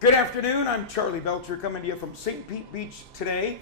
Good afternoon, I'm Charlie Belcher coming to you from St. Pete Beach today.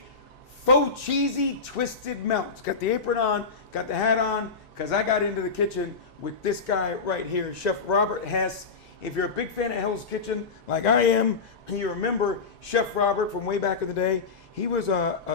Fo'Cheezy Twisted Meltz. Got the apron on, got the hat on, because I got into the kitchen with this guy right here, Chef Robert Hess. If you're a big fan of Hell's Kitchen, like I am, and you remember Chef Robert from way back in the day, he was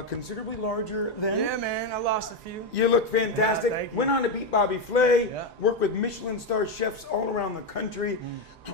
considerably larger then. Yeah, man, I lost a few. You look fantastic. Thank you. Went on to beat Bobby Flay. Yeah. Worked with Michelin-star chefs all around the country.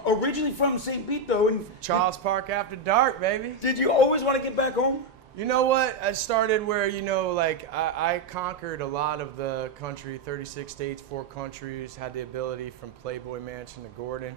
Originally from St. Pete, though. Charles Park after dark, baby. Did you always want to get back home? You know what? I started where, I conquered a lot of the country, 36 states, 4 countries, had the ability from Playboy Mansion to Gordon.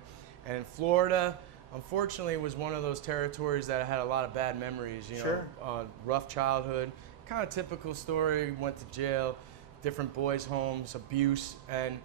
And Florida, unfortunately, was one of those territories that I had a lot of bad memories, Sure. Rough childhood, kind of typical story, went to jail, different boys' homes, abuse, and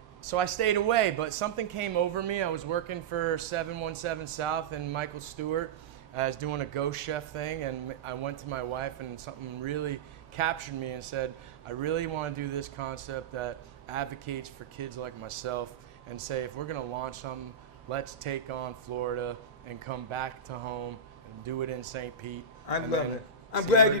so I stayed away, but something came over me. I was working for 717 South and Michael Stewart. I was doing a ghost chef thing, and I went to my wife, and something really captured me and said, I really want to do this concept that advocates for kids like myself and say, if we're going to launch something, let's take on Florida and come back to home and do it in St. Pete. I love it. I'm glad you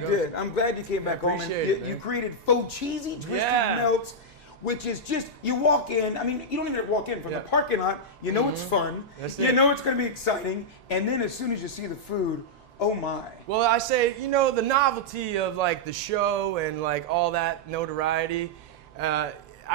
did. I'm glad you came back home. And you created Fo'Cheezy Twisted Meltz, which is just, you walk in, I mean, you don't even walk in from the parking lot, you know it's fun, you know it's going to be exciting, and then as soon as you see the food, oh my. Well, I say, the novelty of like the show and like all that notoriety, I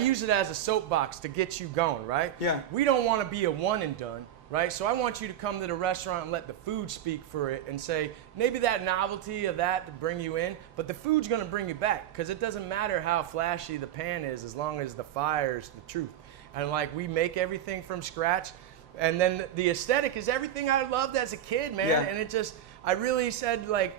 use it as a soapbox to get you going, right? Yeah. We don't want to be a one and done, right? So I want you to come to the restaurant and let the food speak for it and say, maybe that novelty of that to bring you in, but the food's going to bring you back, because it doesn't matter how flashy the pan is as long as the fire is the truth. And like, we make everything from scratch, and then the aesthetic is everything I loved as a kid, man. Yeah. And it just, I really said, like,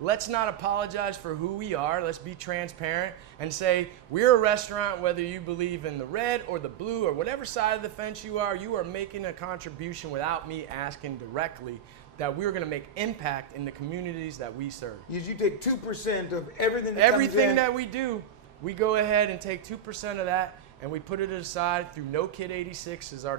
let's not apologize for who we are. Let's be transparent and say, we're a restaurant, whether you believe in the red or the blue or whatever side of the fence you are making a contribution without me asking directly, that we're going to make impact in the communities that we serve. You take 2% of everything that Everything that we do, we go ahead and take 2% of that and we put it aside through No Kid 86 is our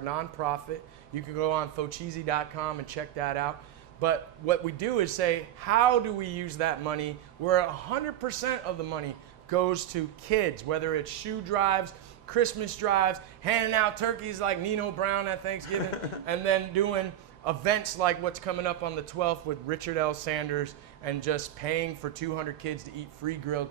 nonprofit. You can go on Fo'Cheezy.com and check that out. But what we do is say, how do we use that money where 100% of the money goes to kids, whether it's shoe drives, Christmas drives, handing out turkeys like Nino Brown at Thanksgiving, and then doing events like what's coming up on the 12th with Richard L. Sanders, and just paying for 200 kids to eat free grilled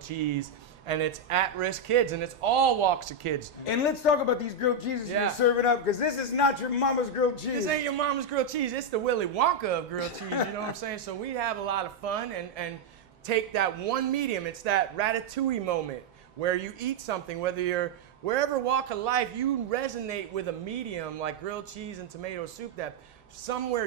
cheese. And it's at-risk kids, and it's all walks of kids. And let's talk about these grilled cheeses you're serving up, because this is not your mama's grilled cheese. This ain't your mama's grilled cheese. It's the Willy Wonka of grilled cheese, you know what I'm saying? So we have a lot of fun and take that one medium. It's that ratatouille moment where you eat something, whether you're wherever walk of life, you resonate with a medium like grilled cheese and tomato soup that somewhere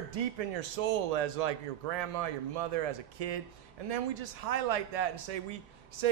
deep in your soul as like your grandma, your mother, as a kid. And then we just highlight that and say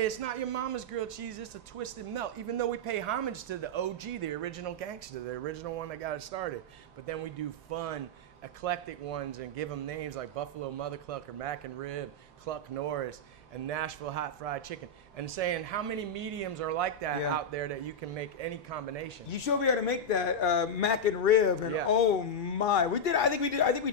it's not your mama's grilled cheese, it's a twisted melt. Even though we pay homage to the OG, the original gangster, the original one that got it started. But then we do fun, eclectic ones and give them names like Buffalo Mother Cluck or Mac and Rib, Cluck Norris, and Nashville Hot Fried Chicken. And saying how many mediums are like that out there that you can make any combination. You showed me how to make that Mac and Rib, and oh my, we did. I think we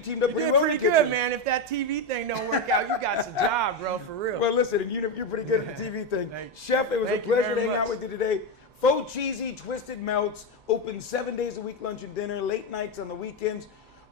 teamed up pretty well. Pretty good, man. If that TV thing don't work out, you got some job, bro, for real. Well, listen, you're pretty good at the TV thing. Thanks. Chef, it was a pleasure to hang out much. with you today. Fo'Cheezy Twisted Meltz, open 7 days a week, lunch and dinner, late nights on the weekends.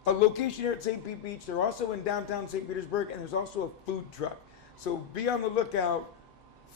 A location here at St. Pete Beach. They're also in downtown St. Petersburg, and there's also a food truck. So be on the lookout.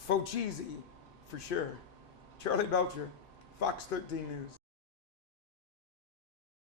Fo'Cheezy, for sure. Charlie Belcher, Fox 13 News.